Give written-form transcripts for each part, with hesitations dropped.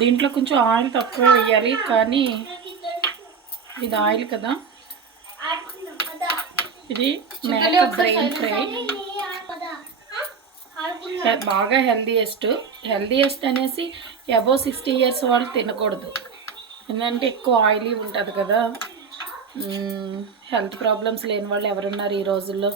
దీంట్లో కొంచెం ఆయిల్ తక్కువ వేయాలి, కానీ ఇది ఆయిల్ కదా. ఇది మేక బ్రెయిన్ ఫ్రై, బాగా హెల్దీయెస్ట్ అనేసి అబోవ్ 60 years వాళ్ళు తినకూడదు, ఎందుకంటే ఎక్కువ ఆయిలీ ఉంటుంది కదా. హెల్త్ ప్రాబ్లమ్స్ లేని వాళ్ళు ఎవరున్నారు ఈ రోజుల్లో?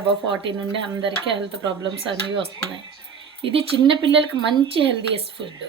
అబోవ్ 40 నుండి అందరికీ హెల్త్ ప్రాబ్లమ్స్ అనేవి వస్తున్నాయి. ఇది చిన్న పిల్లలకి మంచి హెల్దీయెస్ట్ ఫుడ్,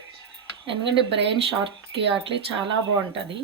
ఎందుకంటే బ్రెయిన్ షార్ప్కి అట్లా చాలా బాగుంటుంది.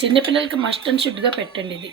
చిన్నపిల్లలకి మస్ట్ అండ్ షుడ్గా పెట్టండి. ఇది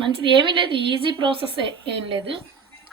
మంచిది, ఏమీ లేదు, ఈజీ ప్రాసెస్, ఏం లేదు.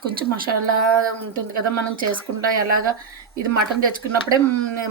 కొంచెం మసాలా ఉంటుంది కదా మనం చేసుకుంటాం ఎలాగా. ఇది మటన్ తెచ్చుకున్నప్పుడే,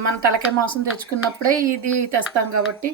మన తలకాయ మాంసం తెచ్చుకున్నప్పుడే ఇది తెస్తాం కాబట్టి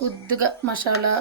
కొద్దిగా మసాలా,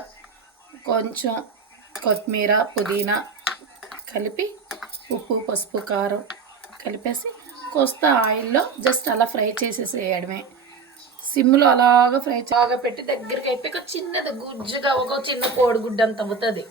కొంచెం కొత్తిమీర, పుదీనా కలిపి, ఉప్పు, పసుపు, కారం కలిపేసి కోస్త ఆయిల్లో జస్ట్ అలా ఫ్రై చేసేసేయడమే. సిమ్లో అలాగా ఫ్రై బాగా పెట్టి దగ్గరికి అయిపోయి చిన్నది గుజ్జుగా ఒక చిన్న కోడిగుడ్డు అంత అవుతుంది.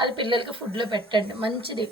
అది పిల్లలకి ఫుడ్లో పెట్టండి, మంచిది.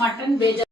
మటన్ బేజా